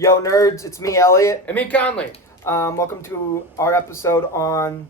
Yo, nerds, it's me, Elliot. And me, Conley. Welcome to our episode on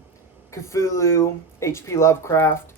Cthulhu, HP Lovecraft.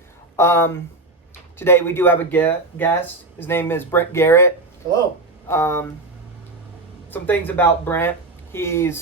Today we do have a guest. His name is Brent Garrett. Hello. Some things about Brent. You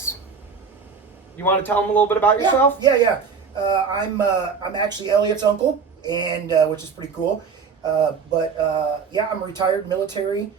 want to tell him a little bit about yourself? Yeah. I'm actually Elliot's uncle, and which is pretty cool. I'm a retired military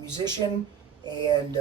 musician and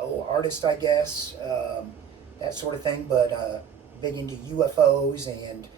artist, I guess, that sort of thing. But big into UFOs and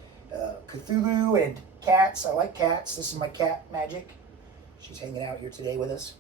Cthulhu and cats. I like cats. This is my cat, Magic. She's hanging out here today with us.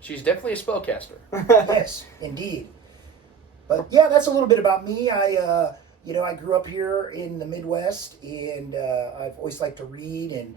She's definitely a spellcaster. Yes, indeed. But yeah, that's a little bit about me. I grew up here in the Midwest, and I've always liked to read, and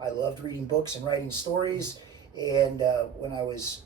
I loved reading books and writing stories. And when I was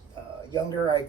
younger, I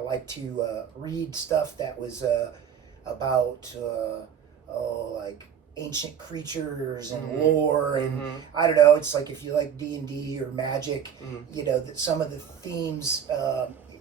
liked to read stuff that was about like ancient creatures and lore, and I don't know. It's like if you like D&D or Magic, that some of the themes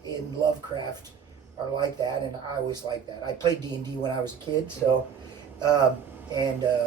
in Lovecraft are like that, and I always liked that. I played D&D when I was a kid, so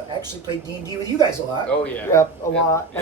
actually played D&D with you guys a lot. Oh yeah. Yep, a lot.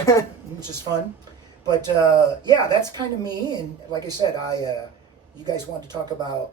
Which is fun. But that's kind of me. And like I said, you guys want to talk about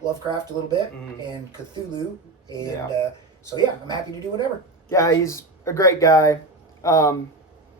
Lovecraft a little bit and Cthulhu, and I'm happy to do whatever. Yeah, he's a great guy.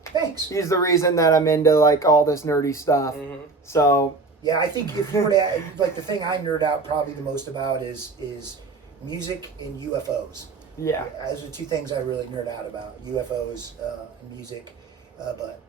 Thanks. He's the reason that I'm into like all this nerdy stuff. So yeah, I think if you were to like the thing I nerd out probably the most about is music and UFOs. Yeah, those are two things I really nerd out about: UFOs and music. But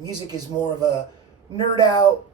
music is more of a nerd out,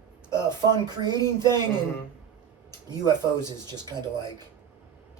fun creating thing, and UFOs is just kind of like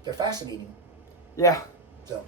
they're fascinating. Yeah. So,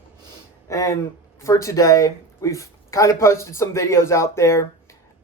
and for today, we've kind of posted some videos out there.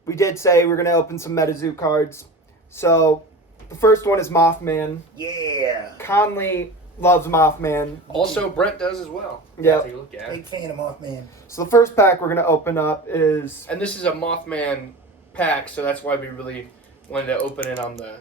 We did say we're going to open some MetaZoo cards. So, the first one is Mothman. Yeah. Conley loves Mothman. Also, Brent does as well. Yeah. Take a look at Big it. fan of Mothman. So, the first pack we're going to open up is... And this is a Mothman pack, so that's why we really wanted to open it on the...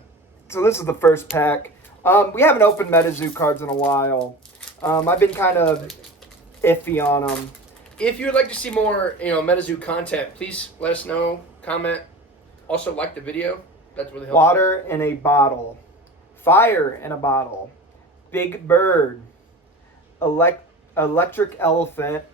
So, this is the first pack. We haven't opened MetaZoo cards in a while. I've been kind of iffy on them. If you would like to see more, MetaZoo content, please let us know. Comment. Also, like the video. That's really helpful. Water in a bottle. Fire in a bottle. Big bird. Electric elephant.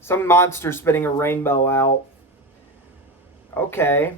Some monster spitting a rainbow out. Okay.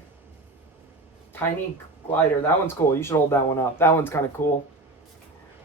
Tiny glider. That one's cool. You should hold that one up. That one's kind of cool.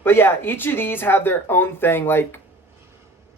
But yeah, each of these have their own thing. Like,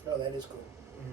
Oh, that is cool.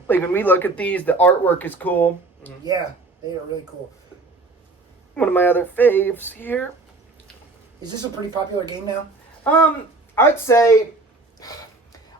like when we look at these, the artwork is cool. Yeah, they are really cool. One of my other faves here. Is this a pretty popular game now? I'd say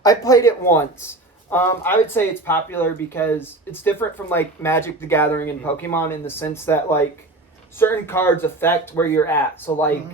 I played it once. I would say it's popular because it's different from like Magic the Gathering and Pokemon in the sense that like certain cards affect where you're at. So like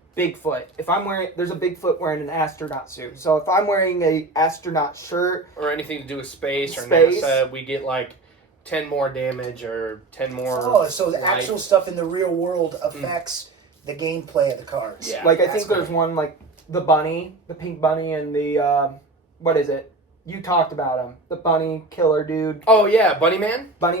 Bigfoot. If I'm wearing, there's a Bigfoot wearing an astronaut suit. So if I'm wearing a astronaut shirt or anything to do with space or Space. NASA, we get like 10 more damage or 10 more. Oh, so the life. actual stuff in the real world affects the gameplay of the cards. Yeah. like I That's think there's cool. one like the bunny, the pink bunny, and the what is it? You talked about him, the bunny killer dude, Oh yeah, Bunny Man. bunny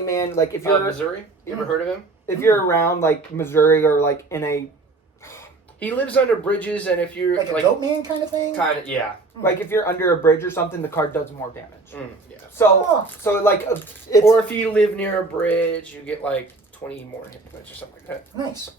man. Like if you're Missouri. You ever heard of him? if you're around like Missouri or like in a He lives under bridges, and if you're Like a goat man kind of thing? kind of yeah. like if you're under a bridge or something, the card does more damage. Yeah. So like it's Or if you live near a bridge, you get like 20 more hit points or something like that. Nice.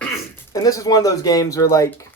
and this is one of those games where like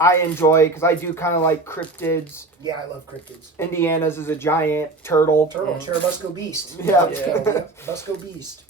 I enjoy because I do kind of like cryptids. Yeah, I love cryptids. Indiana's is a giant turtle. Turtle, Cherubusco Beast. Yeah. It's called, yeah. Busco Beast.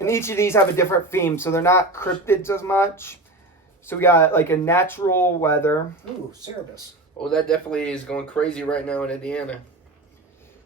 And each of these have a different theme, so they're not cryptids as much. So we got like a natural weather. Ooh, Cerebus. Oh, that definitely is going crazy right now in Indiana.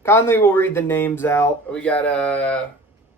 Conley will read the names out. We got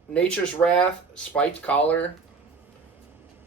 Nature's Wrath, Spiked Collar,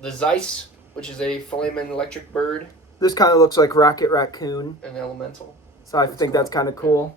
the Zeiss, which is a flaming electric bird, This kind of looks like Rocket Raccoon, an elemental. so I think that's kind of cool.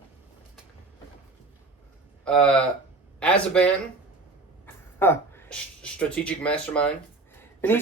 Azaban, Huh. Strategic Mastermind. And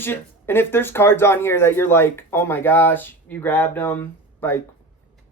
And if there's cards on here that you're like, oh my gosh, you grabbed them, like,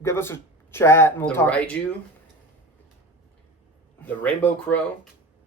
give us a chat and we'll The talk. Raiju. The Rainbow Crow,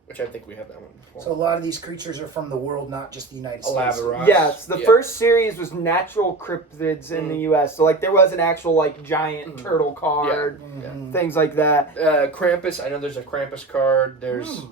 which I think we have that one before. So a lot of these creatures are from the world, not just the United States. Elaborate. Yes, the Yeah. first series was natural cryptids in the U.S. So, like, there was an actual, like, giant turtle card, Mhm. things like that. Krampus. I know there's a Krampus card. There's,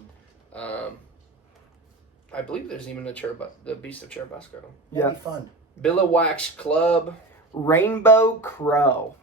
I believe there's even the Beast of Cherubusco. That'd be fun. Billowwax Club. Rainbow Crow.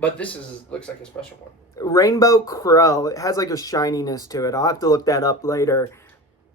But this looks like a special one. Rainbow Crow. It has, like, a shininess to it. I'll have to look that up later.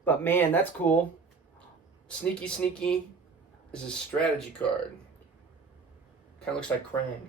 But, man, that's cool. Sneaky Sneaky is a strategy card. Kind of looks like Krang.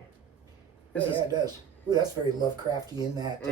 Yeah, it does. Ooh, that's very Lovecrafty in that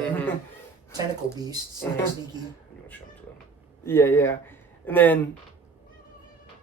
tentacle beast, sneaky. You wanna show 'em to them? Yeah. And then,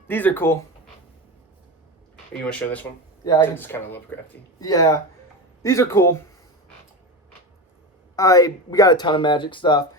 these are cool. You want to show this one? Yeah, I can. It's kind of Lovecrafty. Yeah, these are cool. We got a ton of magic stuff,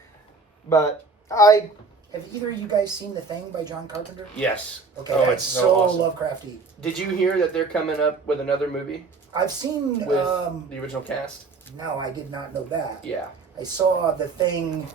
but Have either of you guys seen The Thing by John Carpenter? Yes. Okay, Oh, that's it's so so awesome. Lovecrafty. Did you hear that they're coming up with another movie I've seen. with the original cast? No, I did not know that. Yeah. I saw The Thing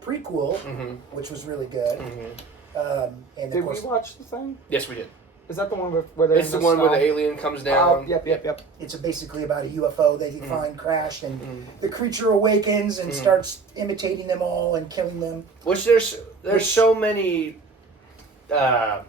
prequel, Mm-hmm. which was really good. Mm-hmm. And of did course, we watch the thing? Yes, we did. Is that the one where they? It's the one where the alien comes down. Yep. it's basically about a UFO they find crashed, and Mhm. the creature awakens and starts imitating them all and killing them. Which there's so many. There's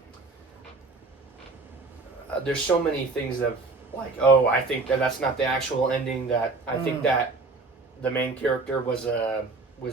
so many things of like, oh, I think that's not the actual ending. That I think that the main character was the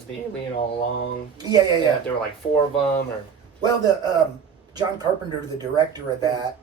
alien all along. Yeah. That there were like 4 of them, or Well, the John Carpenter, the director of that,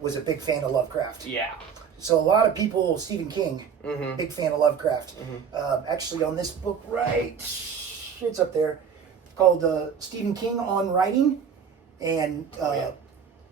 was a big fan of Lovecraft. yeah. So a lot of people, Stephen King, Mm-hmm. big fan of Lovecraft. Actually, on this book, right, it's up there, called Stephen King on Writing, and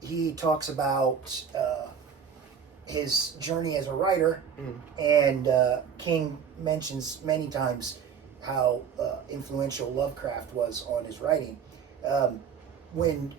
he talks about his journey as a writer, and King mentions many times how influential Lovecraft was on his writing. When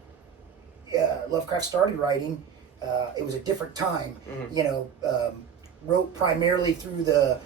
Lovecraft started writing, it was a different time. Wrote primarily through the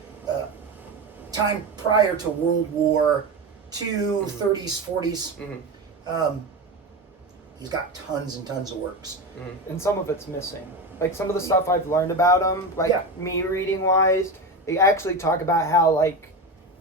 time prior to World War II, 30s, 40s. He's got tons and tons of works. And some of it's missing. Like some of the stuff I've learned about him, like me reading wise, they actually talk about how like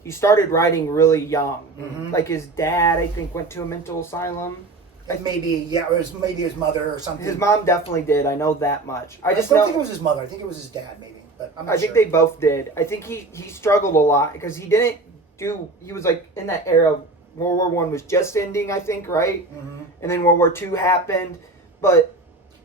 he started writing really young. Like his dad, I think, went to a mental asylum. And maybe it was maybe his mother or something. His mom definitely did. I know that much. I just don't know, think it was his mother. I think it was his dad, maybe. But I'm not I think sure. they both did. I think he struggled a lot because he didn't do. He was like in that era. World War One was just ending, I think, right? And then World War II happened, but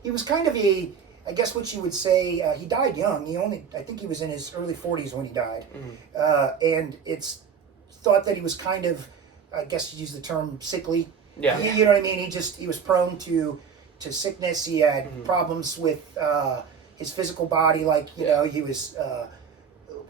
he was kind of I guess what you would say, he died young. I think he was in his early 40s when he died. And it's thought that he was kind of, I guess you use the term sickly. Yeah. You know what I mean? He was prone to sickness. He had problems with his physical body, like, he was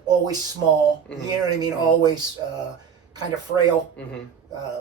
always small. You know what I mean? Always kind of frail.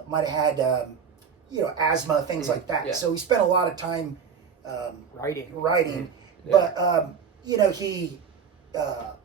Might have had, asthma, things like that. Yeah. So he spent a lot of time writing. But he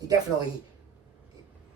definitely,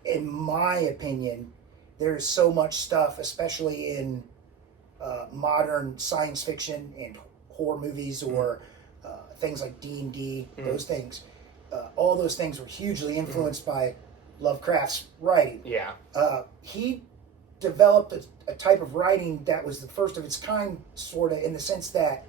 in my opinion, there's so much stuff, especially in modern science fiction and horror movies or things like D&D. Those things, all those things were hugely influenced by Lovecraft's writing. Yeah. He developed a type of writing that was the first of its kind, sort of, in the sense that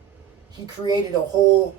he created a whole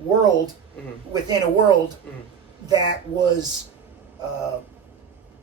world within a world that was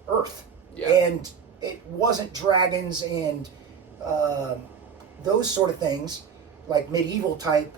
Earth. Yeah. And it wasn't dragons and those sort of things, like medieval type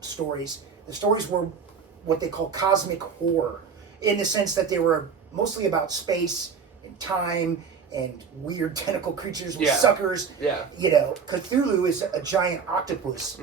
stories. The stories were what they call cosmic horror, in the sense that they were mostly about space and time and weird tentacle creatures with suckers. Yeah. Cthulhu is a giant octopus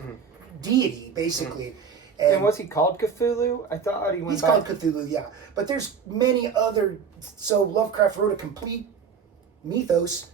deity, basically. And was he called Cthulhu? I thought he went He's back. called Cthulhu, yeah. But there's many other... So Lovecraft wrote a complete mythos,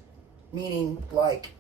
meaning like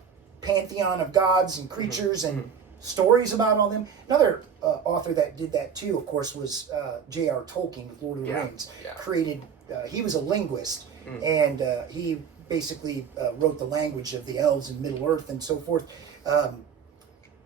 pantheon of gods and creatures and stories about all them. Another author that did that too, of course, was J.R. Tolkien with Lord of the Rings. Yeah. Created, he was a linguist, and he basically wrote the language of the elves in Middle Earth and so forth.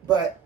But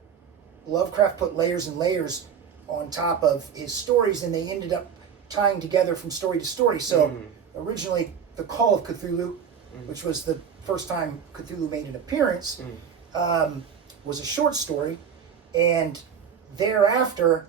Lovecraft put layers and layers on top of his stories, and they ended up tying together from story to story. So originally, The Call of Cthulhu, which was the first time Cthulhu made an appearance, was a short story, and thereafter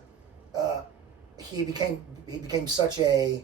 he became such a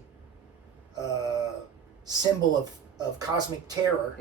symbol of cosmic terror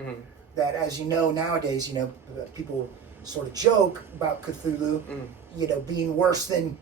that, as you know, nowadays, you know, people sort of joke about Cthulhu, you know, being worse than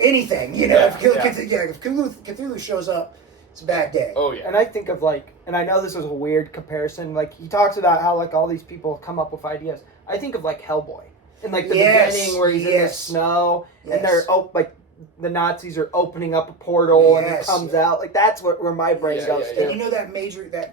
anything. You know, if Cthulhu shows up, it's a bad day. Oh yeah. And I think of like, and I know this is a weird comparison. Like he talks about how like all these people come up with ideas. I think of like Hellboy in like the beginning where he's in the snow and they're like the Nazis are opening up a portal and he comes out. Like that's where my brain goes to. And you know that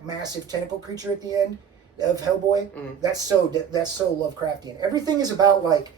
massive tentacle creature at the end of Hellboy? That's so Lovecraftian. Everything is about like,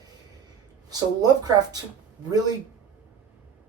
so Lovecraft really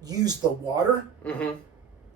used the water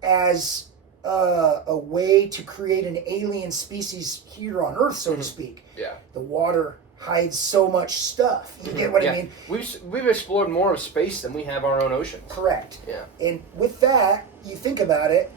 as a way to create an alien species here on Earth, so to speak. Yeah. The water hides so much stuff. You get what I mean? We've explored more of space than we have our own oceans. Correct. Yeah. And with that, you think about it,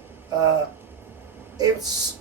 it's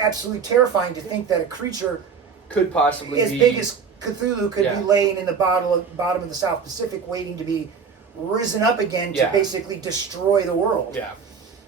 absolutely terrifying to think that a creature could possibly as be big as Cthulhu could be laying in the bottom of the South Pacific waiting to be risen up again to basically destroy the world. Yeah.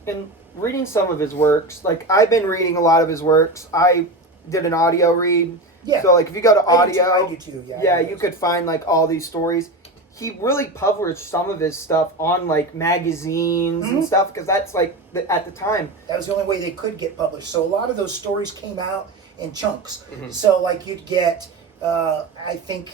And reading some of his works, like I've been reading a lot of his works. I did an audio read. Yeah. So like if you go to audio, I do too. You could find like all these stories. He really published some of his stuff on like magazines and stuff because that's like at the time that was the only way they could get published. So a lot of those stories came out in chunks. So like you'd get, I think,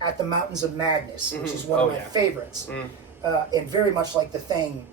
At the Mountains of Madness, which is one of my favorites, and very much like The Thing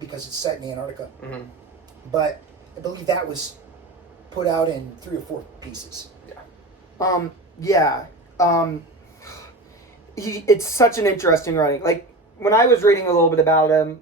because it's set in Antarctica. But I believe that was put out in 3 or 4 pieces. It's such an interesting writing. Like when I was reading a little bit about him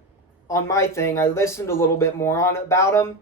on my thing, I listened a little bit more about him.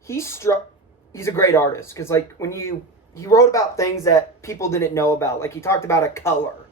He's a great artist because like when he wrote about things that people didn't know about. Like he talked about a color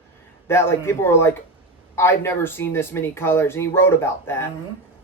that like people were like, I've never seen this many colors, and he wrote about that.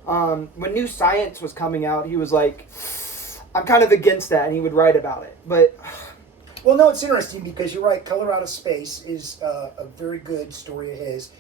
When New Science was coming out, he was like, I'm kind of against that, and he would write about it. But well, no, it's interesting because you're right. Color Out of Space is a very good story of his,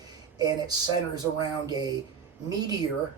and it centers around a meteor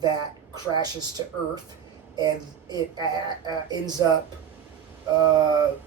that crashes to Earth, and it ends up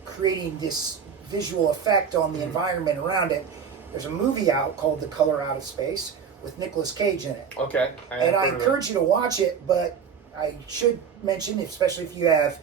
creating this visual effect on the environment around it. There's a movie out called The Color Out of Space with Nicolas Cage in it. Okay. I encourage you to watch it, but I should mention, especially if you have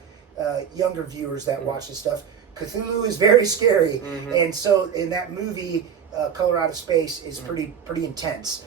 younger viewers that watch this stuff, Cthulhu is very scary, and so in that movie, Color Out of Space is pretty intense,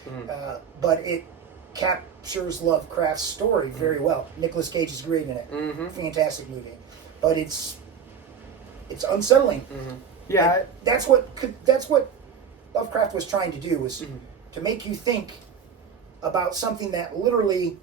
but it captures Lovecraft's story very well. Nicolas Cage is great in it. Fantastic movie, but it's unsettling. yeah, and that's what Lovecraft was trying to do, was to make you think about something that literally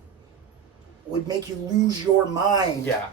would make you lose your mind. Yeah.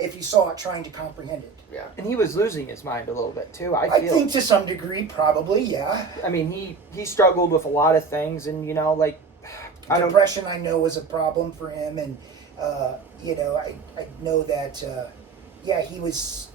If you saw it, trying to comprehend it. Yeah. and he was losing his mind a little bit too. I think to some degree, probably, yeah. I mean, he struggled with a lot of things, and you know, like Depression, I know, was a problem for him, and you know, I know that he was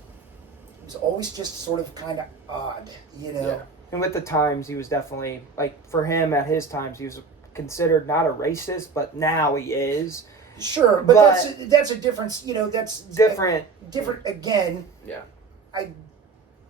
always just sort of kind of odd, you know. Yeah. And with the times, he was definitely like for him at his times, he was considered not a racist, but now he is. Sure, but that's a difference. You know, that's different. Different again. Yeah.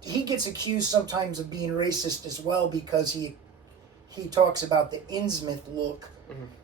He gets accused sometimes of being racist as well because he talks about the Innsmouth look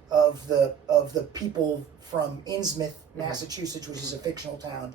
of the people from Innsmouth, Massachusetts, which is a fictional town,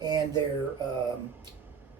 and they're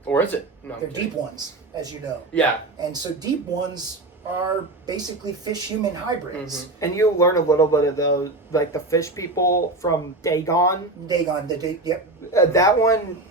or is it? No, they're deep ones, as you know. Yeah. And so deep ones are basically fish-human hybrids. And you'll learn a little bit of those, like the fish people from Dagon. Dagon, yep. That one,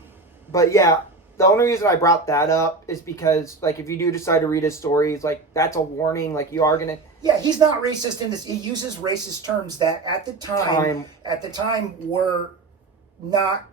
but yeah, the only reason I brought that up is because, like, if you do decide to read his stories, like, that's a warning. Like, you are gonna. Yeah, he's not racist in this. He uses racist terms that at the time were not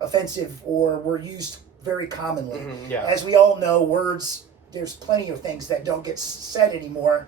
offensive or were used very commonly. Yeah. As we all know, words. There's plenty of things that don't get said anymore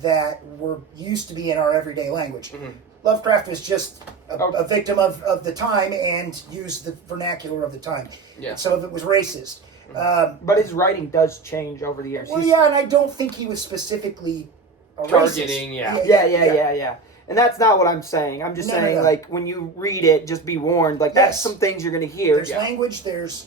that were used to be in our everyday language. Lovecraft was just a victim of the time and used the vernacular of the time. Yeah. Some of it was racist. But his writing does change over the years. Well, yeah, and I don't think he was specifically a targeting. racist. Yeah. And that's not what I'm saying. I'm just saying, like, when you read it, just be warned. Like, that's some things you're going to hear. There's language,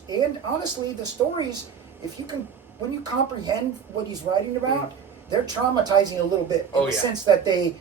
and honestly, the stories, when you comprehend what he's writing about, they're traumatizing a little bit in the sense that they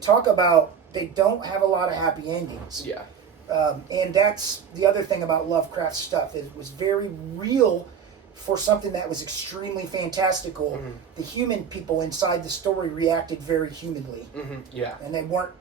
talk about, they don't have a lot of happy endings. Yeah. And that's the other thing about Lovecraft's stuff. It was very real for something that was extremely fantastical. The human people inside the story reacted very humanly. Yeah. And they weren't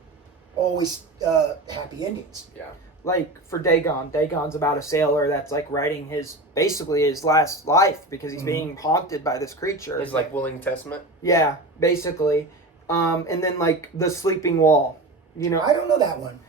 always happy endings. Yeah. Like, for Dagon's about a sailor that's, like, writing basically his last life because he's being haunted by this creature. His, like, willing testament? Yeah, basically. And then, like, The Sleeping Wall. You know, I don't know that one.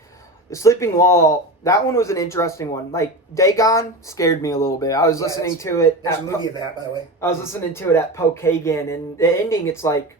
The Sleeping Wall, that one was an interesting one. Like, Dagon scared me a little bit. I was listening to it. There's a movie of that, by the way. I was listening to it at Pokagon, and the ending, it's like,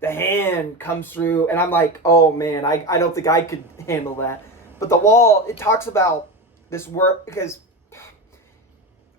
the hand comes through, and I'm like, oh, man, I don't think I could handle that. But The Wall, it talks about this work, because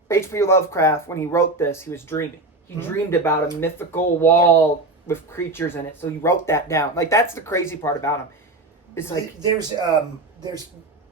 HP Lovecraft, when he wrote this, he was dreaming. He dreamed about a mythical wall with creatures in it, so he wrote that down. Like, that's the crazy part about him. It's like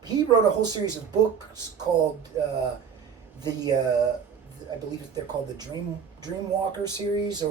he wrote a whole series of books called I believe they're called the Dreamwalker series,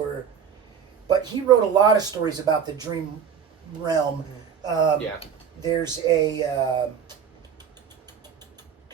but he wrote a lot of stories about the dream realm. There's a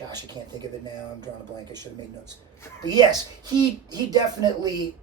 gosh, I can't think of it now. I'm drawing a blank. I should have made notes. But yes, he definitely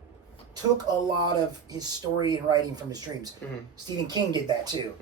took a lot of his story and writing from his dreams. Stephen King did that too.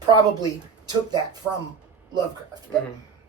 Probably took that from Lovecraft.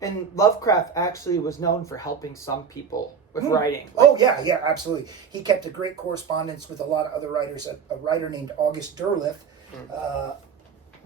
And Lovecraft actually was known for helping some people with writing. Oh, yeah, absolutely. He kept a great correspondence with a lot of other writers. A writer named August Derleth. He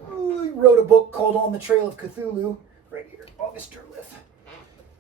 wrote a book called On the Trail of Cthulhu. Right here, August Derleth.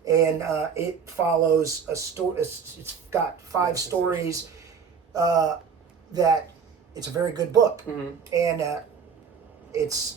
And it follows a story. It's got 5 stories that it's a very good book. And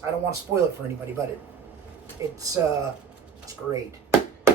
I don't want to spoil it for anybody, but it's great.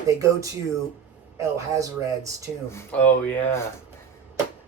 They go to El Hazarad's tomb. Oh, yeah.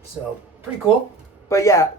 So, pretty cool. But yeah.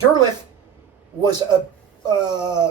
Derleth was a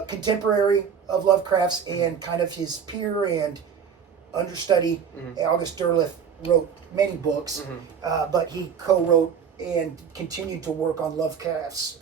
contemporary of Lovecraft's and kind of his peer and understudy. August Derleth wrote many books, but he co-wrote and continued to work on Lovecraft's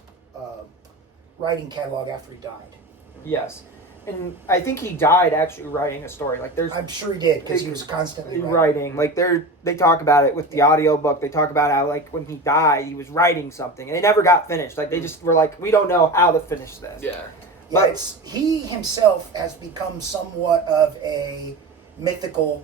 writing catalog after he died. Yes. And I think he died actually writing a story. Like, I'm sure he did, because he was constantly writing. Like, they talk about it with the audiobook. They talk about how, like, when he died, he was writing something, and it never got finished. Like, they just were like, we don't know how to finish this. Yeah. But he himself has become somewhat of a mythical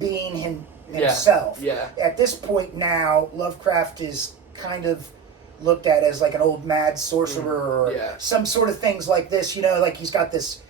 being himself. Yeah. At this point now, Lovecraft is kind of looked at as like an old mad sorcerer or some sort of things like this. You know, like he's got this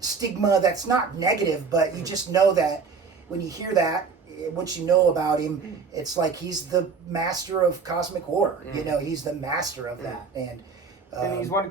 stigma that's not negative, but you just know that when you hear that, once you know about him, it's like he's the master of cosmic horror. You know, he's the master of that. And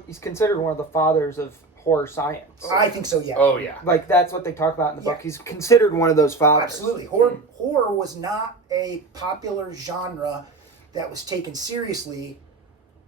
he's considered one of the fathers of horror science. I think so, yeah. Oh, yeah. Like, that's what they talk about in the book. He's considered one of those fathers. Absolutely. Horror was not a popular genre that was taken seriously,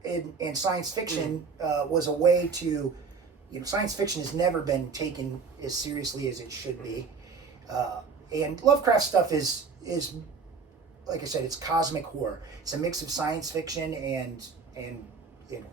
and science fiction was a way to, science fiction has never been taken as seriously as it should be. And Lovecraft stuff is, like I said, it's cosmic horror. It's a mix of science fiction and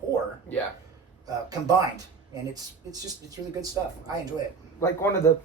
horror combined. And it's really good stuff. I enjoy it. Like one of the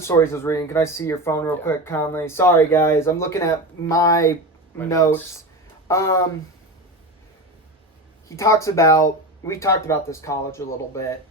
stories I was reading. Can I see your phone real quick, Conley? Sorry, guys. I'm looking at my notes. We talked about this college a little bit.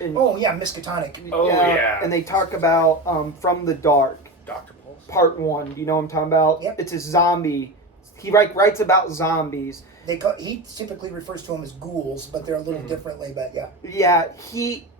And, Oh yeah, Miskatonic. Oh, yeah. And they talk about From the Dark, Dr. Pulse. Part 1. Do you know what I'm talking about? Yep. It's a zombie. He writes about zombies. He typically refers to them as ghouls, but they're a little differently. But yeah. Yeah,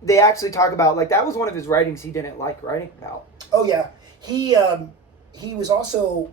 they actually talk about, like, that was one of his writings he didn't like writing about. Oh yeah, he was also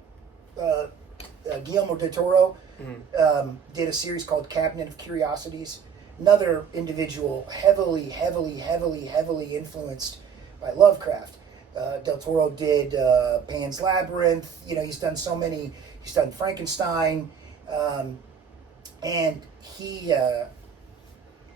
Guillermo del Toro did a series called Cabinet of Curiosities. Another individual heavily influenced by Lovecraft. Del Toro did Pan's Labyrinth. You know, he's done so many. He's done Frankenstein, and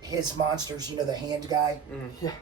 his monsters. You know, the hand guy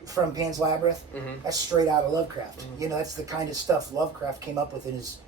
from Pan's Labyrinth. That's straight out of Lovecraft. You know, that's the kind of stuff Lovecraft came up with in his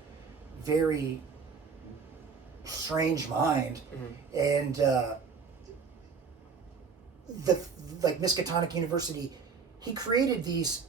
very strange mind, and like Miskatonic University, he created these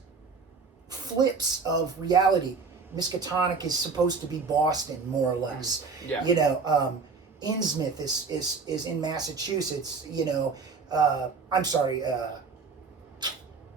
flips of reality. Miskatonic is supposed to be Boston, more or less. Yeah. You know, Innsmouth is in Massachusetts. You know, I'm sorry.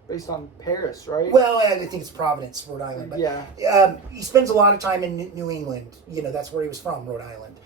Based on Paris, right? Well, I think it's Providence, Rhode Island. But, yeah. He spends a lot of time in New England. You know, that's where he was from, Rhode Island.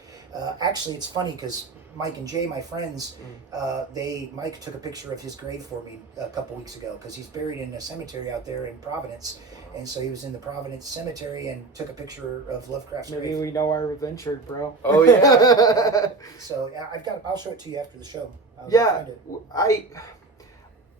Actually, it's funny because Mike and Jay, my friends, Mike took a picture of his grave for me a couple weeks ago because he's buried in a cemetery out there in Providence. And so he was in the Providence Cemetery and took a picture of Lovecraft's Maybe grave. we know our adventure, bro. Oh, yeah. So yeah, I'll show it to you after the show. I'll Yeah, find it.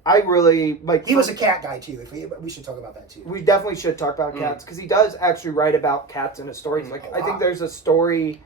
I really like. He was a cat guy too. We should talk about that too. We definitely should talk about cats because he does actually write about cats in his stories. Like I think there's a story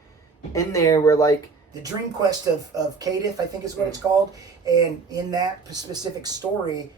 in there where like The Dream Quest of Cadith, I think is what it's called, and in that specific story,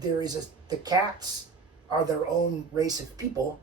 there is the cats are their own race of people,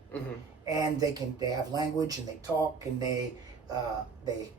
and they have language and they talk and they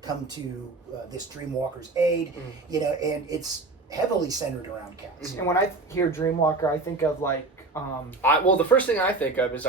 come to this Dreamwalker's aid, you know, and it's heavily centered around cats. And when I hear Dreamwalker, I think of like Well, the first thing I think of is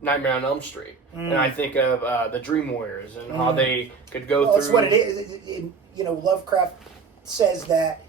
Nightmare on Elm Street, and I think of the Dream Warriors and how they could go through. That's what it is. You know, Lovecraft says that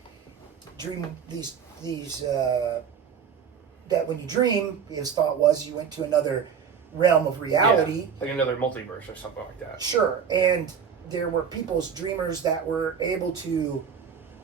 that when you dream, his thought was you went to another realm of reality. Yeah, like another multiverse or something like that. Sure, and there were people's dreamers that were able to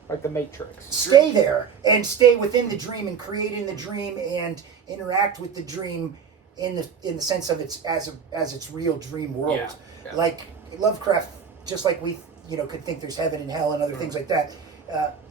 like the Matrix. stay there and stay within the dream and create in the dream and interact with the dream in the sense of its as its real dream world. Yeah. Like Lovecraft, just like we could think there's heaven and hell and other things like that.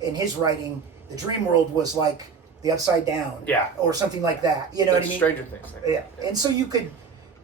In his writing, the dream world was like the upside down, or something like that. You know what I mean? Stranger Things thing. Yeah, and so you could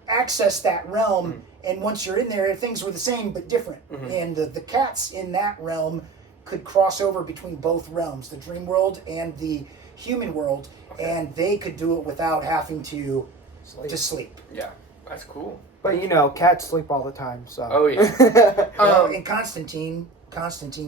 access that realm, and once you're in there, things were the same but different. And the cats in that realm could cross over between both realms, the dream world and the human world, and they could do it without having to sleep. Yeah, that's cool. But you know, cats sleep all the time, so. Oh yeah. And Constantine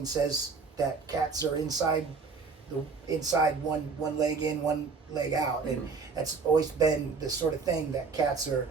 says that cats are inside one leg in, one leg out, and that's always been the sort of thing that cats are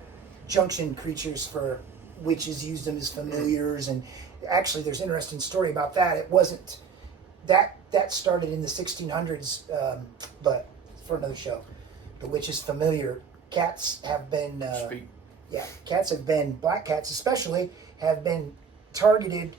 junction creatures for witches. Use them as familiars, and actually, there's an interesting story about that. It wasn't that started in the 1600s, but for another show. The witch's familiar. Cats have been, black cats especially, have been targeted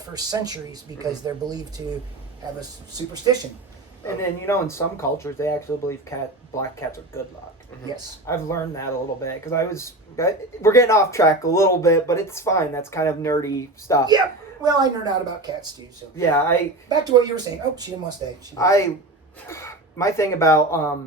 for centuries because they're believed to have a superstition. And then, you know, in some cultures, they actually believe black cats are good luck. Yes. I've learned that a little bit because we're getting off track a little bit, but it's fine. That's kind of nerdy stuff. Yeah. Well, I nerd out about cats too. So yeah, back to what you were saying. Oh, she didn't want to stay. My thing about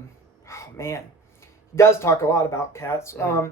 he does talk a lot about cats. I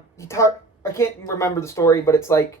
can't remember the story, but it's like,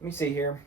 let me see here.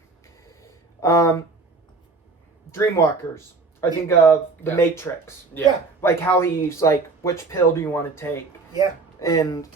Dreamwalkers. I think of the Matrix. Yeah. Like how he's like, which pill do you want to take? Yeah. And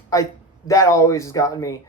that always has gotten me.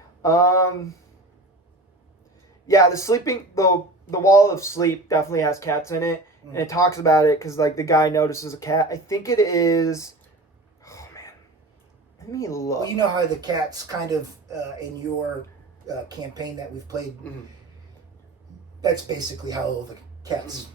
The wall of sleep definitely has cats in it, and it talks about it because like the guy notices a cat. I think it is. Oh man, let me look. Well, you know how the cats kind of in your campaign that we've played. That's basically how the cats.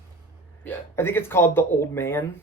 Yeah. I think it's called The Old Man.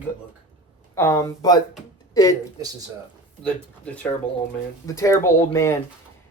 I can look. But This is The terrible old man. the terrible old man,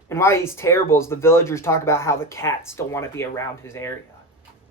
and why he's terrible is the villagers talk about how the cats don't want to be around his area.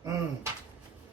Mm.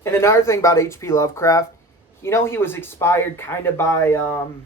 And another thing about HP Lovecraft, he was inspired kind of by, oh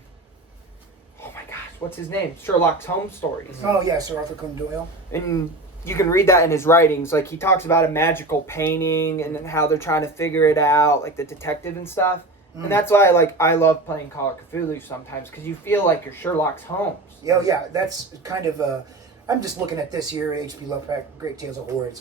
my gosh, what's his name? Sherlock Holmes stories. Oh yeah, Sir Arthur Conan Doyle. And you can read that in his writings. Like, he talks about a magical painting and then how they're trying to figure it out, like the detective and stuff. And that's why, I love playing Call of Cthulhu sometimes, because you feel like you're Sherlock Holmes. Yeah, yeah, that's kind of I'm just looking at this here, H.P. Lovecraft, Great Tales of Horror.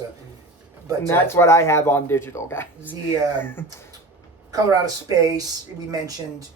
And that's what I have on digital, guys. The Color Out of Space, we mentioned.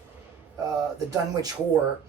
The Dunwich Horror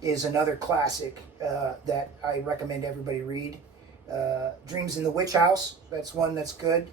is another classic that I recommend everybody read. Dreams in the Witch House, that's one that's good.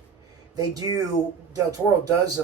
Del Toro does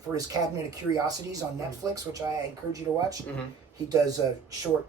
for his Cabinet of Curiosities on Netflix, which I encourage you to watch. Mm-hmm. He does a short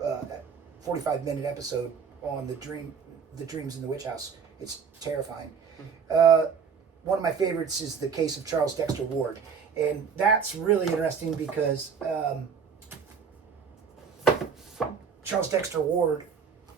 45-minute episode on the Dreams in the Witch House. It's terrifying. One of my favorites is The Case of Charles Dexter Ward. And that's really interesting because Charles Dexter Ward,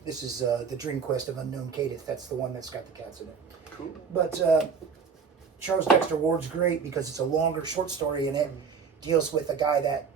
this is The Dream Quest of Unknown Cadith. That's the one that's got the cats in it. Cool. But Charles Dexter Ward's great because it's a longer short story and it deals with a guy that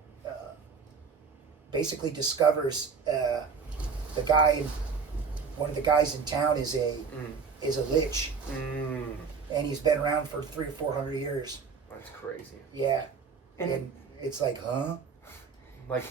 basically discovers one of the guys in town is a lich, and he's been around for 300 or 400 years. That's crazy. Yeah, and it's like, huh? Like,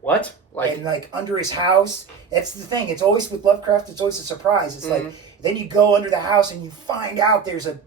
what? And under his house. That's the thing. It's always with Lovecraft. It's always a surprise. It's like then you go under the house and you find out there's a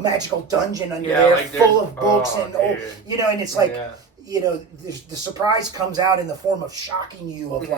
magical dungeon under there full of books and and it's like the surprise comes out in the form of shocking you of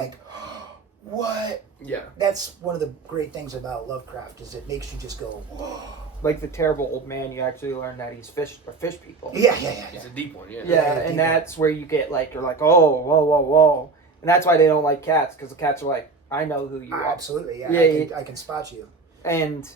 what? Yeah. That's one of the great things about Lovecraft is it makes you just go, whoa. Like the terrible old man, you actually learn that he's fish people. Yeah. It's a deep one, yeah. Yeah, and that's where you get you're like, oh, whoa. And that's why they don't like cats, because the cats are like, I know who you are. Absolutely, yeah. I can spot you. And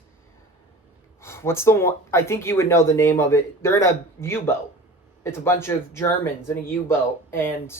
what's the one? I think you would know the name of it. They're in a U-boat. It's a bunch of Germans in a U-boat, and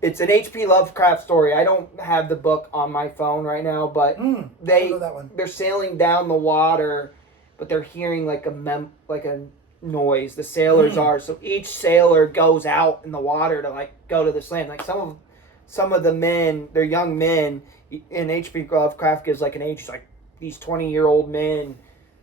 it's an H.P. Lovecraft story. I don't have the book on my phone right now, but I know that one. They're sailing down the water, but they're hearing like a noise. The sailors are, so each sailor goes out in the water to go to this land. Like some of the men, they're young men. And H.P. Lovecraft gives an age like these 20-year-old men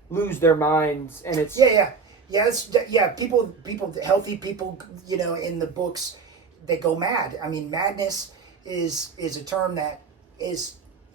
lose their minds, and it's people, healthy people, in the books, they go mad. I mean, madness is a term that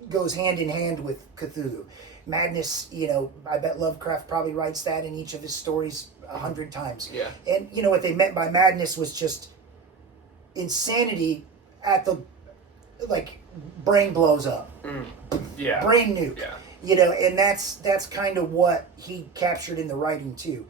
goes hand in hand with Cthulhu. Madness, I bet Lovecraft probably writes that in each of his stories 100 times. Yeah. And what they meant by madness was just insanity at the brain blows up. Yeah. Brain nuke. Yeah. And that's kind of what he captured in the writing too.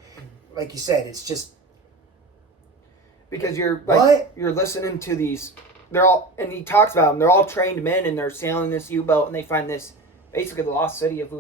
Like you said, it's just because you're what? You're listening to these. They're all, and he talks about them. They're all trained men, and they're sailing this U-boat, and they find this basically the lost city of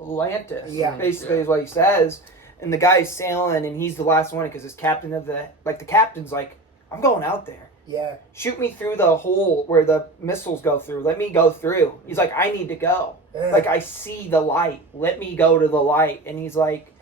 Atlantis. Yeah, basically is what he says. And the guy's sailing, and he's the last one because his captain of the captain's like, I'm going out there. Yeah. Shoot me through the hole where the missiles go through. Let me go through. He's like, I need to go. I see the light. Let me go to the light. And he's like,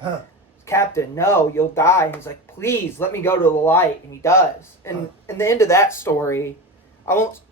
Captain, no, you'll die. And he's like, please, let me go to the light. And he does. And in the end of that story, I won't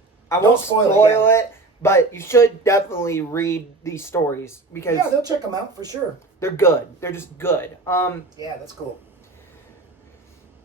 spoil it, but you should definitely read these stories because they'll check them out for sure. They're good. They're just good. Yeah, that's cool.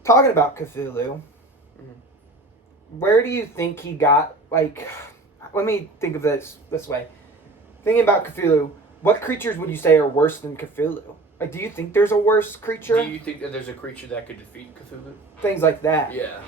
Talking about Cthulhu, where do you think he got, let me think of this way. Thinking about Cthulhu, what creatures would you say are worse than Cthulhu? Do you think there's a worse creature? Do you think that there's a creature that could defeat Cthulhu? Things like that. Yeah.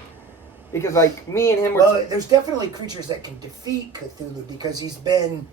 Because, me and him were... Well, there's definitely creatures that can defeat Cthulhu because he's been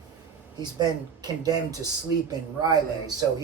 condemned to sleep in R'lyeh. So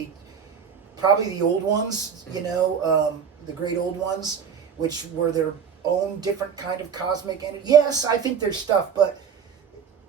probably the old ones, the great old ones, which were their own different kind of cosmic entity. Yes, I think there's stuff, but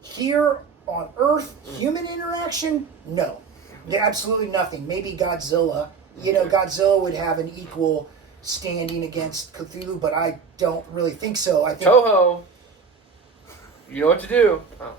here on Earth, human interaction, no. Absolutely nothing. Maybe Godzilla. Godzilla would have an equal standing against Cthulhu, but I don't really think so. I think Toho, you know what to do. Oh.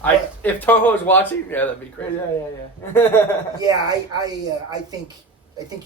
What? If Toho's watching, yeah, that'd be crazy. Yeah. yeah, I think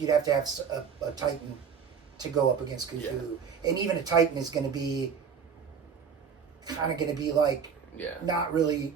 you'd have to have a Titan to go up against Cthulhu, and even a Titan is going to be like not really.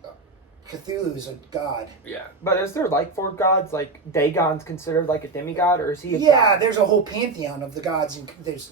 Cthulhu's a god. Yeah. But is there like 4 gods? Like Dagon's considered like a demigod, or is he? There's a whole pantheon of the gods, and there's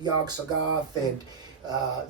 Yog Sothoth, and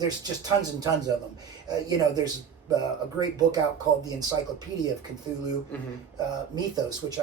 there's just tons and tons of them. There's a great book out called the Encyclopedia of Cthulhu Mythos, which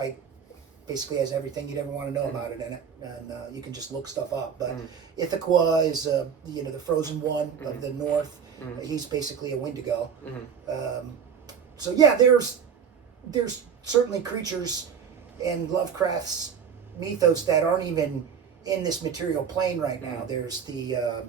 basically has everything you'd ever want to know about it in it, and you can just look stuff up. But Ithaca is the frozen one of the north. He's basically a Wendigo. So yeah, there's certainly creatures in Lovecraft's mythos that aren't even in this material plane right now. There's the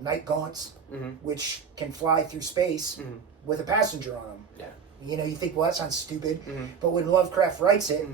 night gaunts, which can fly through space with a passenger on them. Yeah. You think, well, that sounds stupid, but when Lovecraft writes it,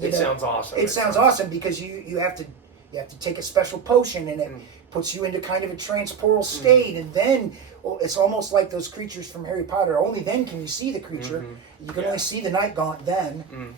it sounds awesome. It sounds awesome because you have to take a special potion, and it puts you into kind of a transportal state, and then it's almost like those creatures from Harry Potter. Only then can you see the creature. You can only see the night gaunt then.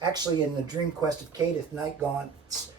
Actually, in the Dream Quest of Kadith, night gaunts,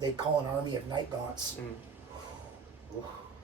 they call an army of night gaunts.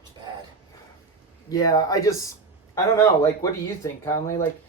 It's bad. Yeah, I don't know. Like, what do you think, Conley? Like,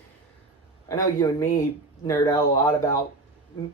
I know you and me nerd out a lot about,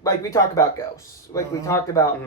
like, we talk about ghosts. Like, we talked about,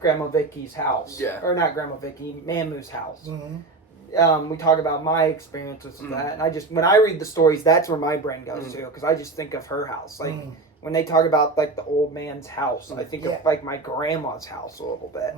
Grandma Vicky's house. Yeah. Or not Grandma Vicky, Mamu's house. We talk about my experiences with that. And when I read the stories, that's where my brain goes to, because I just think of her house. Like, when they talk about, like, the old man's house, I think of, like, my grandma's house a little bit.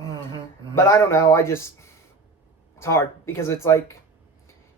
But I don't know. It's hard, because it's like,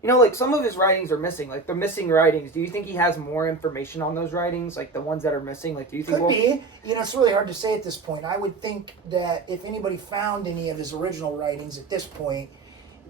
like some of his writings are missing. Like the missing writings. Do you think he has more information on those writings? Like the ones that are missing? Like do you think could be? It's really hard to say at this point. I would think that if anybody found any of his original writings at this point,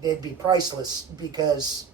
they'd be priceless, because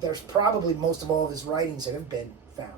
there's probably most of all of his writings that have been found.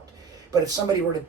But if somebody were to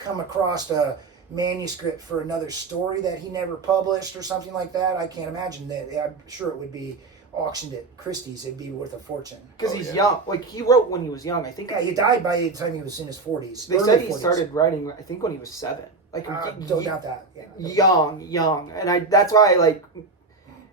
come across a manuscript for another story that he never published or something like that, I can't imagine that. I'm sure it would be auctioned at Christie's. It'd be worth a fortune. Because he's young. Like, he wrote when he was young, I think. Yeah, he died by the time he was in his 40s. They said he started writing, I think, when he was 7. Like, don't doubt that. Yeah, young. And that's why, like,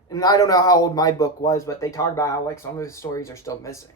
and I don't know how old my book was, but they talk about how, like, some of his stories are still missing.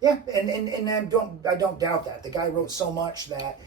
Yeah, and I don't doubt that. The guy wrote so much that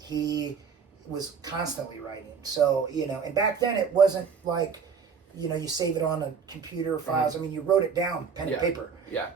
he was constantly writing. So, and back then it wasn't like, you save it on a computer files. I mean, you wrote it down, pen and paper. Yeah.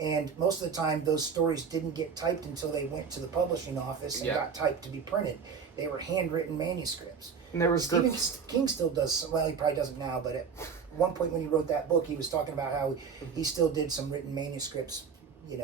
And most of the time those stories didn't get typed until they went to the publishing office and got typed to be printed. They were handwritten manuscripts. And there was Stephen King still does, well, he probably doesn't now, but at one point when he wrote that book, he was talking about how he still did some written manuscripts,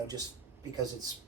just because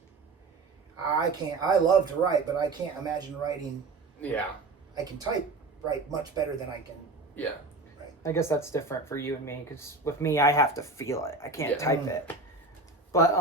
I love to write, but I can't imagine writing. Yeah. I can write much better than I can. Yeah. I guess that's different for you and me, because with me, I have to feel it. I can't type it. But,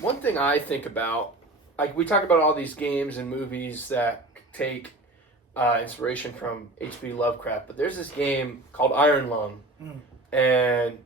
one thing I think about, like, we talk about all these games and movies that take inspiration from HP Lovecraft, but there's this game called Iron Lung, and...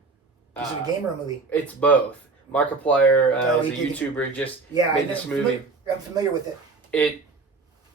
Is it a game or a movie? It's both. Markiplier is a he YouTuber, just made this movie. I'm familiar with it. It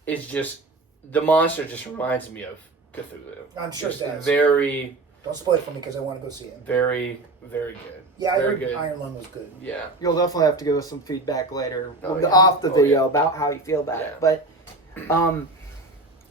is just... The monster just reminds me of Cthulhu. I'm sure just it does. Very... Don't spoil it for me, because I want to go see it. Very, very good. Yeah, I very heard good. Iron Lung was good. Yeah. you'll definitely have to give us some feedback later off the video about how you feel about it. But,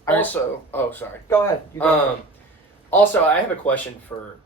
also... Oh, sorry. Go ahead. You go ahead. Also, I have a question for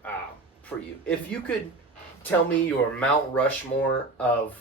you. If you could tell me your Mount Rushmore of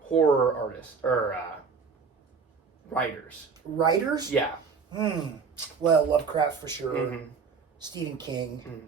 horror artists or writers. Writers? Yeah. Well, Lovecraft for sure. Mm-hmm. Stephen King.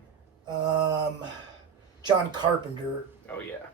John Carpenter. Oh, yeah.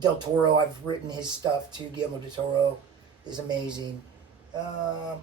Del Toro, I've written his stuff too. Guillermo del Toro is amazing. I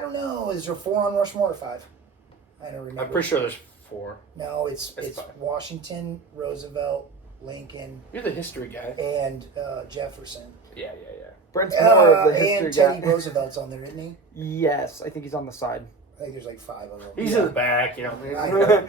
don't know. Is there 4 on Rushmore or 5? I don't remember. I'm pretty sure there's 4. No, it's It's 5. Washington, Roosevelt, Lincoln, You're the history guy. and Jefferson. Yeah. Brent's more of the And history Teddy guy. Roosevelt's on there, isn't he? Yes, I think he's on the side. I think there's like 5 of them. He's in the back, you know. I know.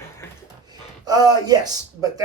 Yes, but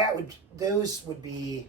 those would be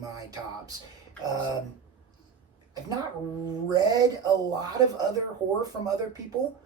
my tops. I've not read a lot of other horror from other people.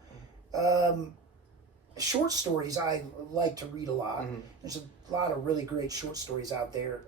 Short stories I like to read a lot. Mm-hmm. There's a lot of really great short stories out there.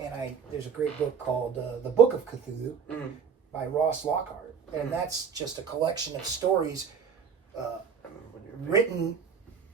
And there's a great book called The Book of Cthulhu by Ross Lockhart. And that's just a collection of stories written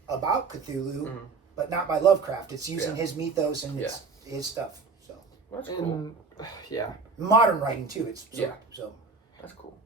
about Cthulhu, but not by Lovecraft. It's using his mythos and his stuff. So That's cool. Yeah. modern writing too. So That's cool.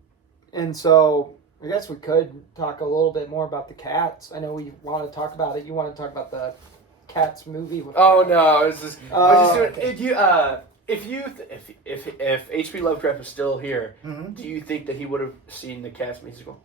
And so I guess we could talk a little bit more about the Cats. I know we want to talk about it. You want to talk about the Cats movie? Oh no, it's just. I was just doing, okay. if HP Lovecraft was still here, Mhm. do you think that he would have seen the Cats musical?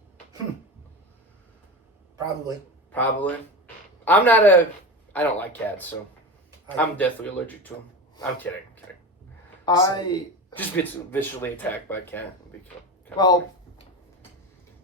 probably. Probably. I don't like cats, so I'm deathly allergic to them. I'm kidding. I Just gets visually attacked by a cat. Would be kind of well, funny.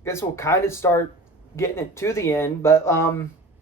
guess we'll kind of start getting it to the end, but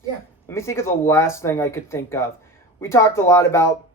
Yeah. let me think of the last thing I could think of. We talked a lot about.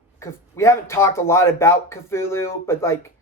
We haven't talked a lot about Cthulhu, but like,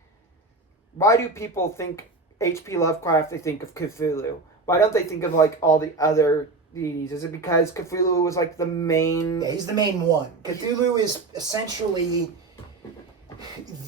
why do people think H.P. Lovecraft? They think of Cthulhu. Why don't they think of like all the other deities? Is it because Cthulhu was like the main? Yeah, he's the main one. Cthulhu is essentially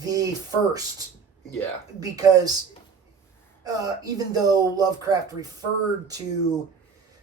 the first, Yeah. because even though Lovecraft referred to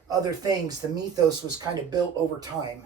other things, the mythos was kind of built over time.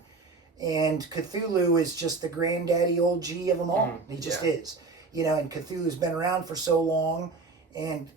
And Cthulhu is just the granddaddy old G of them all. He just is. You know, and Cthulhu's been around for so long. And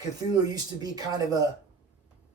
Cthulhu used to be kind of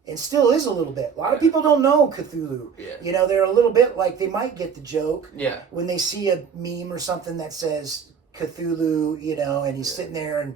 and still is a little bit. A lot of people don't know Cthulhu. Yeah. You know, they're a little bit like, they might get the joke Yeah. when they see a meme or something that says Cthulhu, you know, and he's sitting there and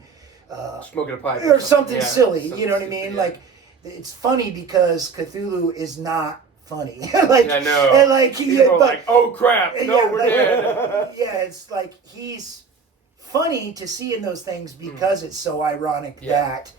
Smoking a pipe. or something Yeah. silly, Something you know what I stupid, mean? yeah. Like, it's funny because Cthulhu is not funny. Like, I know. and like, People are like, oh crap, no, yeah, we're like, dead. yeah, it's like he's funny to see in those things because it's so ironic that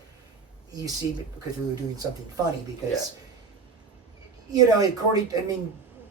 you see Cthulhu doing something funny, because you know,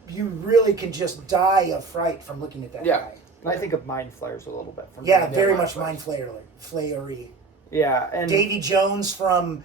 you really can just die of fright from looking at that guy. And I think of mind flares a little bit. From Yeah, the- very much mind flayery. Yeah, and Davy Jones from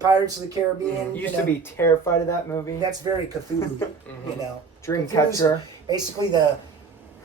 Pirates of the Caribbean used to be terrified of that movie. That's very Cthulhu, you know. Dreamcatcher. Cthulhu's basically the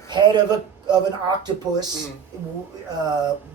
head of an octopus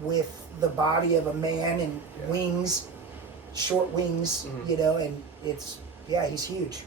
with the body of a man and wings, short wings, you know, and he's huge.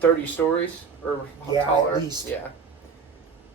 30 stories or taller. At least.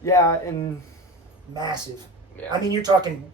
Yeah, and Massive. Yeah. I mean, you're talking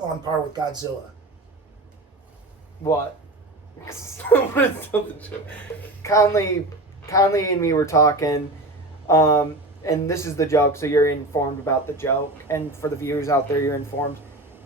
on par with Godzilla. what? Someone tell the joke. Conley and me were talking, and this is the joke, so you're informed about the joke, and for the viewers out there, you're informed.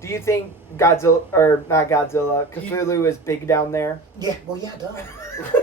Do you think Godzilla, or not Godzilla, Cthulhu is big down there? Yeah, well, yeah, duh.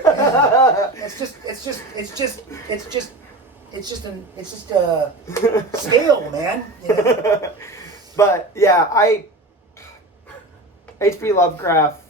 Yeah. It's just a scale, man. You know? But yeah, H.P. Lovecraft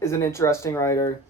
is an interesting writer.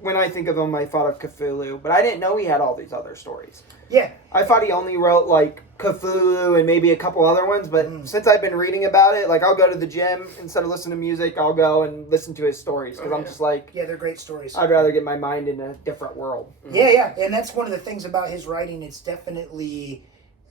When I think of him, I thought of Cthulhu, but I didn't know he had all these other stories. Yeah. I thought he only wrote like Cthulhu and maybe a couple other ones, but since I've been reading about it, like I'll go to the gym, instead of listening to music, I'll go and listen to his stories, because I'm just like, Yeah, they're great stories. I'd rather get my mind in a different world. Yeah, and that's one of the things about his writing. It's definitely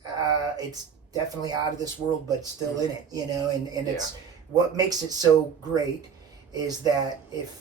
out of this world, but still in it, you know. And it's what makes it so great is that if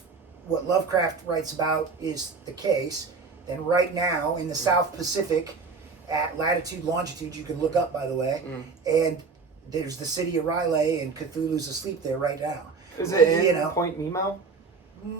what Lovecraft writes about is the case, then right now in the South Pacific, at latitude, longitude, you can look up, by the way, and there's the city of Riley, and Cthulhu's asleep there right now. Is it in Point Nemo?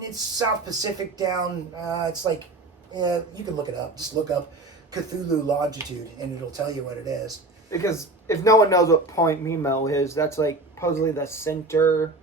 It's South Pacific down. It's like, you can look it up. Just look up Cthulhu longitude, and it'll tell you what it is. Because if no one knows what Point Nemo is, that's like supposedly the center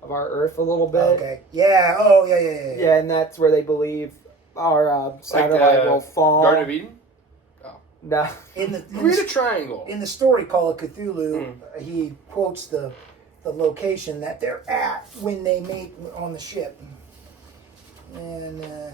of our Earth a little bit. Okay. Yeah. Oh, yeah. Yeah, and that's where they believe our satellite will fall. Garden of Eden? No. Read a triangle. In the story Call of Cthulhu, he quotes the location that they're at when they mate on the ship. And if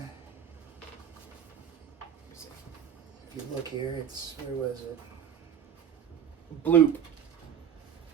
you look here, where was it? Bloop.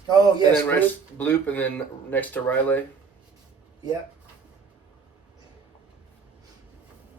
Oh yes, and then Bloop, and then next to Riley. Yep.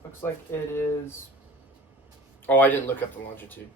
Looks like it is. Oh, I didn't look up the longitude.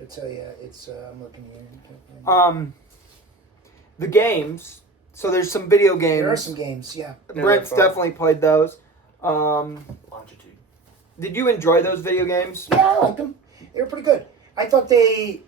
I'll tell you, I'm looking here. The games. So there's some video games. There are some games, yeah. Brent's definitely played those. Longitude. Did you enjoy those video games? Yeah, I liked them. They were pretty good. I thought I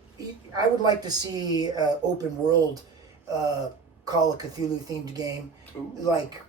would like to see open world Call of Cthulhu themed game. Ooh. Like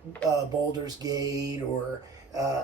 Baldur's Gate or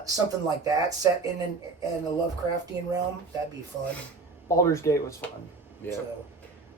something like that, set in a Lovecraftian realm. That'd be fun. Baldur's Gate was fun. Yeah. So,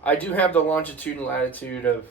I do have the longitude and latitude of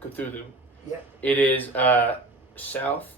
Cthulhu. yeah. It is south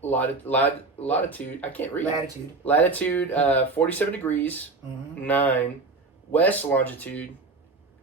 latitude. I can't read. Latitude. Latitude 47 degrees 9. West longitude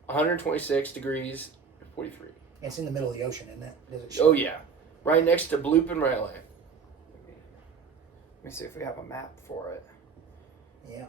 126 degrees 43. It's in the middle of the ocean, isn't it? Does it Oh yeah, right next to Bloop and Riley. Let me see if we have a map for it. Yeah.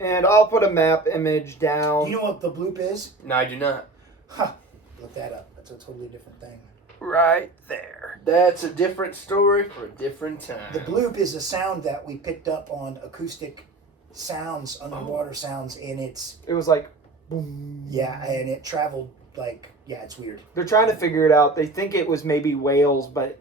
And I'll put a map image down. Do you know what the bloop is? No, I do not. Huh. Look that up. That's a totally different thing. Right there. That's a different story for a different time. The bloop is a sound that we picked up on acoustic sounds, underwater sounds, and it's It was like, boom. yeah, and it traveled like it's weird. They're trying to figure it out. They think it was maybe whales, but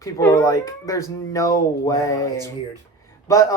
people are like, "There's no way." No, it's weird. But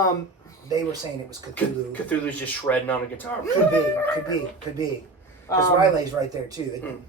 They were saying it was Cthulhu. Cthulhu's just shredding on a guitar. Could be. Because Riley's right there too.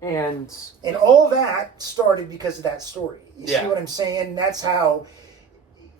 And all that started because of that story. You Yeah. see what I'm saying? That's how,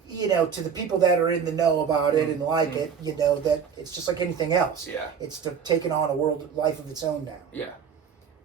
to the people that are in the know about it and like it, that it's just like anything else. Yeah. It's taking on a life of its own now. Yeah.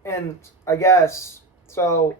And I guess so.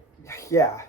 Yeah.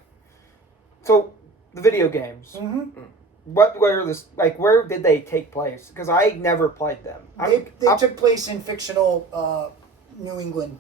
So the video games. Mm-hmm. Where did they take place? Because I never played them. They took place in fictional New England,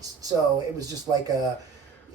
so it was just like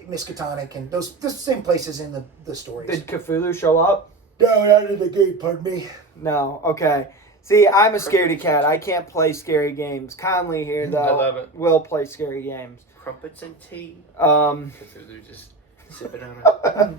Miskatonic and those same places in the stories. Did Cthulhu show up? No, not in the game. Pardon me. No. Okay. See, I'm a scaredy cat. I can't play scary games. Conley here, though, I love it. will play scary games. Crumpets and tea. Cthulhu just sipping on it.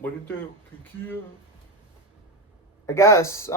What do you do? Pinky. I guess.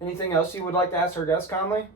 Anything else you would like to ask our guest, Conley?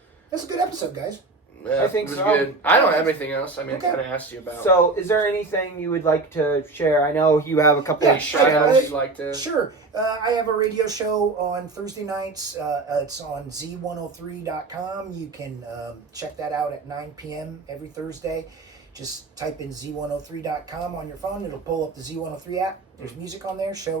That's a good episode, guys. Yeah, I think it was so. good. I don't have anything else. I mean, Okay. kind of asked you about. So, is there anything you would like to share? I know you have a couple Yeah, of shout channels. outs you'd like to. Sure. I have a radio show on Thursday nights. It's on z103.com. You can check that out at 9 p.m. every Thursday. Just type in z103.com on your phone. It'll pull up the Z103 app. There's music on there. Show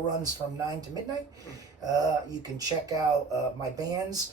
runs from 9 to midnight. You can check out my bands,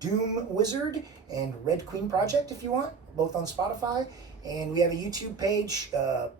Doom Wizard and Red Queen Project, if you want, both on Spotify. And we have a YouTube page,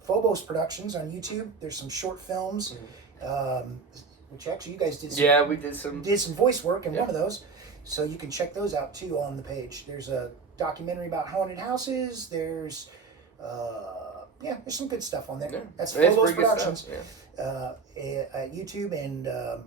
Phobos Productions on YouTube. There's some short films, which actually you guys did we did some voice work in one of those. So you can check those out too on the page. There's a documentary about haunted houses. There's there's some good stuff on there. Yeah. That's It's Phobos pretty good Productions stuff, at YouTube, and I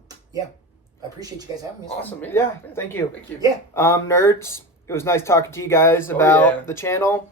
appreciate you guys having me. It's fun. Awesome, man. Yeah, thank you. Thank you. Yeah. Nerds, it was nice talking to you guys about the channel.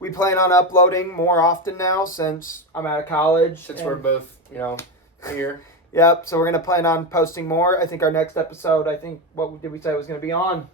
We plan on uploading more often now since I'm out of college. Since we're both, here. Yep, so we're going to plan on posting more. I think our next episode, what did we say it was going to be on?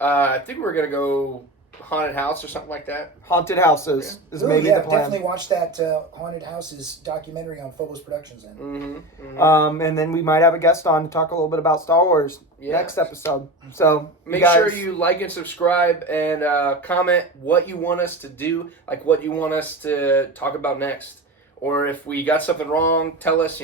I think we're going to go haunted house or something like that. Haunted houses is Ooh, maybe the plan. Definitely watch that Haunted Houses documentary on Phobos Productions then. Mm-hmm, mm-hmm. And then we might have a guest on to talk a little bit about Star Wars next episode. So make sure you like and subscribe and comment what you want us to do, like what you want us to talk about next. Or if we got something wrong, tell us,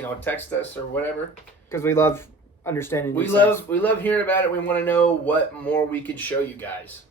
text us or whatever. Because we love understanding We these love hearing about it. We want to know what more we could show you guys.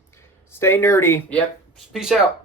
Stay nerdy. Yep. Peace out.